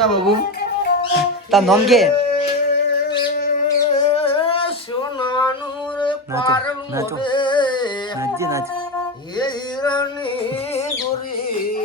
કોણ બાબુ તાર નામ કે સોનાનું પારલું નાચો નાચજે નાચ હે હિરણી ગુરી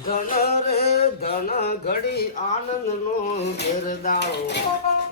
ધન રે ધન ઘડી આનંદ નો ઘેરદાળો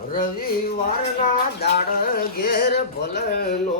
રવિવારના દાડ ઘેર ભલે નો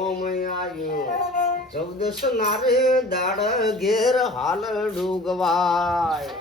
આવ્યો 14 નારે દાડ ઘેર હાલ ડૂગવાય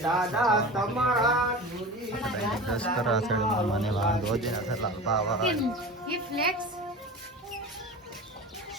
દાદા તમારા દસ કરા સાઈડ મને વાળ દોજે ના લાપા આવા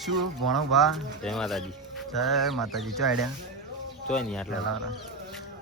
શું ભણો બા જય માતાજી જય માતાજી ચો આડ્યા તો નહીં આટલા લારા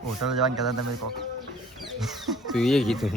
હોટલ જવાનું કહેતા તમે કોક તું એ કીધું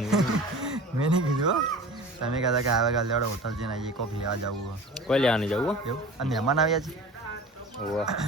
મેં નહીં કીધું તમે કહેતા કે આવે કાલે આપણે હોટલ જઈને આવીએ કોક લેવા જવું કોઈ લેવાની જવું એવું અને મહેમાન આવ્યા છે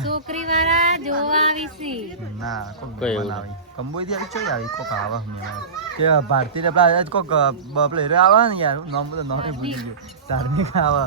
છોકરી વાળા જોવા આવી છે ના કોક કઈ મહેમાન આવી કંબોઈથી આવી ચોઈ આવી કોક આવે મહેમાન કે ભારતીય આપણા કોક બપલે રે આવે ને યાર નામ બધું નામ ભૂલી ગયું ધાર્મિક આવે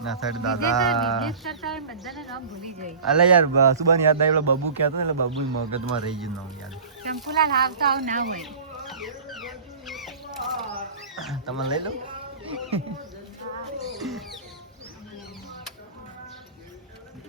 ના સાઈડ દાદા બધાને નામ ભૂલી જાય અલે યાર સુબાન યાદ આવી પેલો બબુ કહેતો એટલે બબુ મગજમાં રહી ગયું નામ યાર ચંપુલા આવતા આવ ના હોય તમે લઈ લો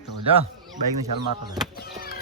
તો જા બાઈકની ચાલ મારતો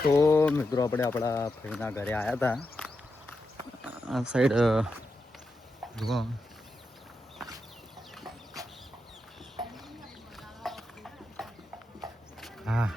તો મિત્રો આપણે આપણા ફ્રેન્ડના ઘરે આવ્યા હતા આ સાઈડ જુઓ હા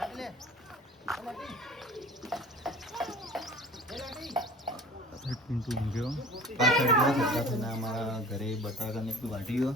પિન્ટુ ઊંઘ્યો પાછળ અમારા ઘરે બટાકાને એટલું વાટીઓ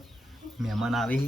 મહેમાન આવી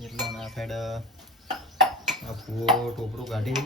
એટલે આ સાઈડ આ ભૂવો ટોપરું કાઢી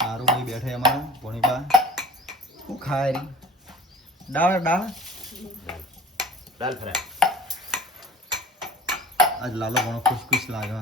મારું ભાઈ બેઠા અમારા ભોણીપા શું ખાય રી દાળ દાળ દાલ ફ્રાય આજ લાલો ઘણો ખુશ લાગે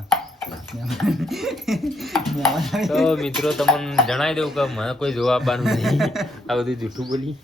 તો મિત્રો તમને જણાવી દઉં કે મને કોઈ જોવા આપવાનું નહીં આ બધું જૂઠું બોલી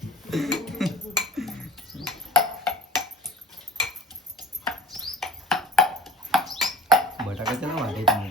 બટાકા ચલા વાગે તમે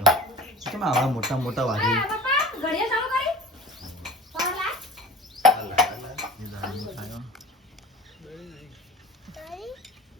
કેમ આવડા મોટા મોટા વાગે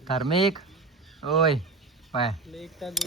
ધાર્મિક ઓય વાય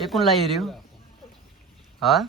એ કોણ લાવી રહ્યું હા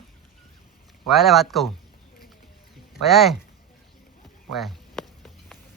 વાય વાત કહું વાય વાય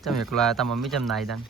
ચમ એકલો આવ્યા તા મમ્મી ચમ નાઈ દાન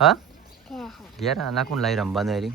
હા ઘેર આના કોણ લાવી રમવાનું એરી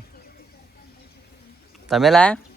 તમે લાયા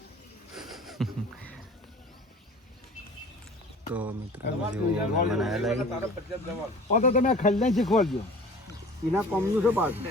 તો મિત્રો તમે ખલ્લે શીખવાડજો એના કોમનું શું પાછું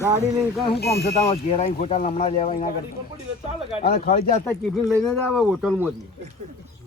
ગાડી લઈને કઈ શું કોમ છે તમારે ઘેર આવીને ખોટા લમણા લેવા એના કરતા અને ખર્ચ જતા ટિફિન લઈને જ આવે હોટલમાંથી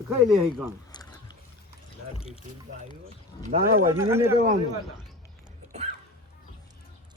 કઈ લે અહીં કામ ના વધી ને કહેવાનું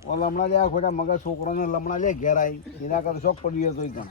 ઓ લમણા લેવા ખોટા મગજ છોકરાને લમણા લે ઘેર આવી એના કરતા શોખ પડી ગયો તો કામ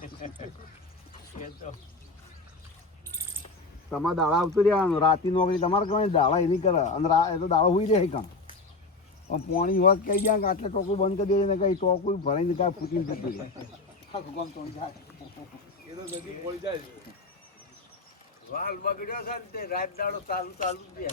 તમારે દાડા આવતું રહેવાનું રાતની નોકરી તમારે કહેવાય દાડા એની કરે અને એ તો દાડો હોઈ રહે કામ પણ પાણી હોત કહી જાય કે આટલે ટોકું બંધ કરી દે ને કઈ ટોકું ભરાઈને કાંઈ ફૂટીને ફૂટી જાય વાલ બગડ્યો છે ને તે રાત દાડો ચાલુ જ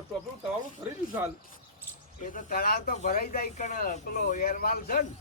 ટોપરું તવાળું ફરી ગયું ચાલ એ તો તળાવ તો ભરાઈ જાય કણ પેલો એરવાલ છે ને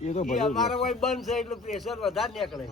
એ તો અમારે હોય બંધ છે એટલે પ્રેશર વધારે નીકળે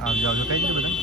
આવજો આવજો કઈ દે બધા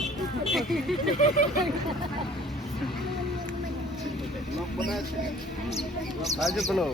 આજે પેલો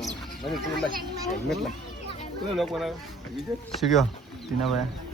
હેલ્મેટ લાગ પેલો લોક બનાવ્યો શું કયો ટીના ભાઈ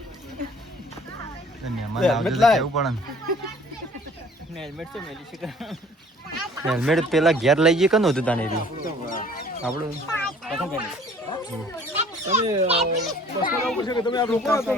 મહેમાન આવજો તો કેવું પડે ને હેલ્મેટ તો મેલી છે હેલ્મેટ પેલા ઘેર લઈ જઈએ કનું હતું તાને આપણું તમે બસમાં પૂછે કે તમે આ લોકો હતો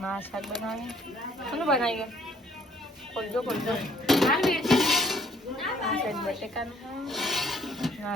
માં શાક બનાવી કોનું બનાવી ખોલજો હાલ બેઠી બટેકાનું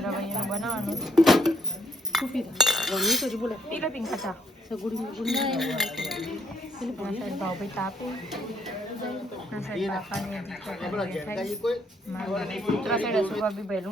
રવૈયાનું બનાવવાનું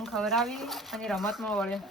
ખવડાવી અને રમતમાં વળ્યો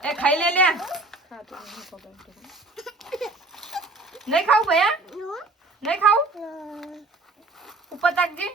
એ ખાઈ લે લે નહીં ખાવું ભૈયા નહીં ખાવું ઉપર તાકજી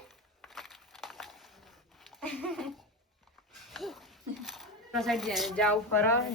જાઉં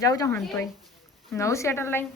જાઉં છો હંતોય નવું સેટર લઈ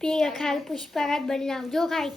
પી ખાલ પુષ્પારાત બની લાવજો ખાઈ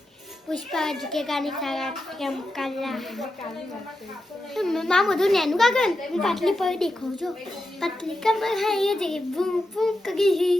પુષ્પારાત કે ગાની ખારાત કેમ કાલા માં બધું નેનું કાગન હું પાટલી પર દેખાવ જો પાટલી કમર હાય જે બૂમ બૂમ કરી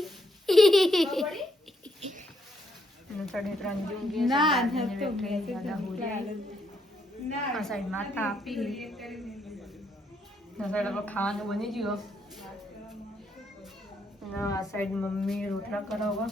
સાઈડ માતા આપી ખાવાનું બની ગયો આ સાઈડ મમ્મી રોટલા કરાવો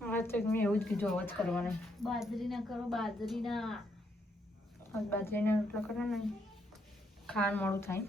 હા તો મેં એવું જ કીધું અવાજ કરવાનો બાજરીના કરો બાજરીના બાજરીના રોટલા કરવાના ખાવાનું મોડું થાય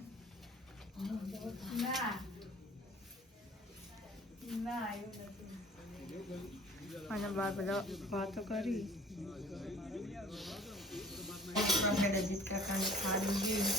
અને બાર બધા વાતો કરી અજીત કાકાને ખાડી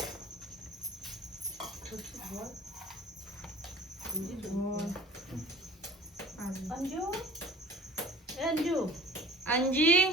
અંજી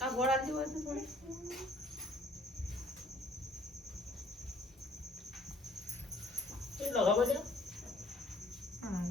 આ ગોળા જેવો છે થોડું એ લગાવો દે હા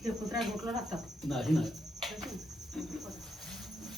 કે કુતરા રોટલો રાખતા નાસી ના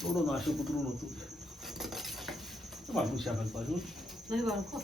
થોડો નાસી કૂતરું નહોતું બાળકું શાક પાછું નહીં બાળકો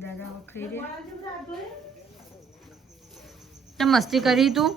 દાદા વખરી રે તે મસ્તી કરી તું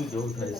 જવું થાય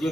છે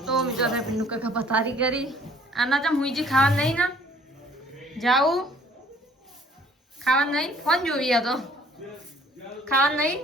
તો મિત્રો પિન્નુ કાકા પથારી કરી આના તો હુંજી ખાવા નહીં ના જાઉં ખાવા નહીં ફોન જોવી તો ખાવા નહીં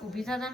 ઊભી થતા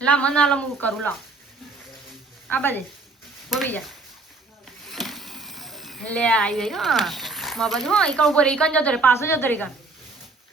લા મના લા હું કરું લા આ બાજુ બોવી જા લે આવી ગઈ હા મા બાજુ હા ઈકણ ઉપર ઈકણ જતો રે પાછો જતો રે ઈકણ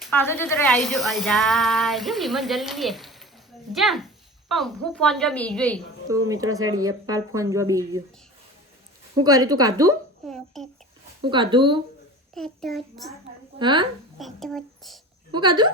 પાછો જતો રે આવી જો જાય જો વિમન જલ્દી લે જા પણ હું ફોન જો બી જોઈ તો મિત્રો સાઈડ યપાલ ફોન જો બી ગયો હું કરી તું કાધું હું કાધું હા હું કાધું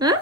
હા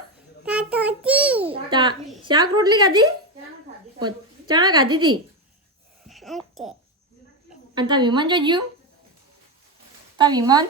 શાક રોટલી ખાધી ચણા ખાધી હતી અને તા વિમાન જોયું તા વિમાન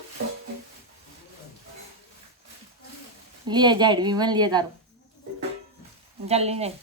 લે જાય વિમાન લે તારું જલ્દી નહીં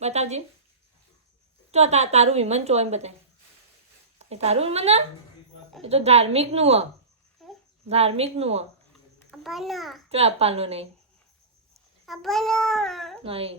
બતાવજે ચો તારું વિમાન ચો એમ બતાય એ તારું વિમાન ના એ તો ધાર્મિક નું હો ધાર્મિક નું હો ચો આપવાનું નહીં નહીં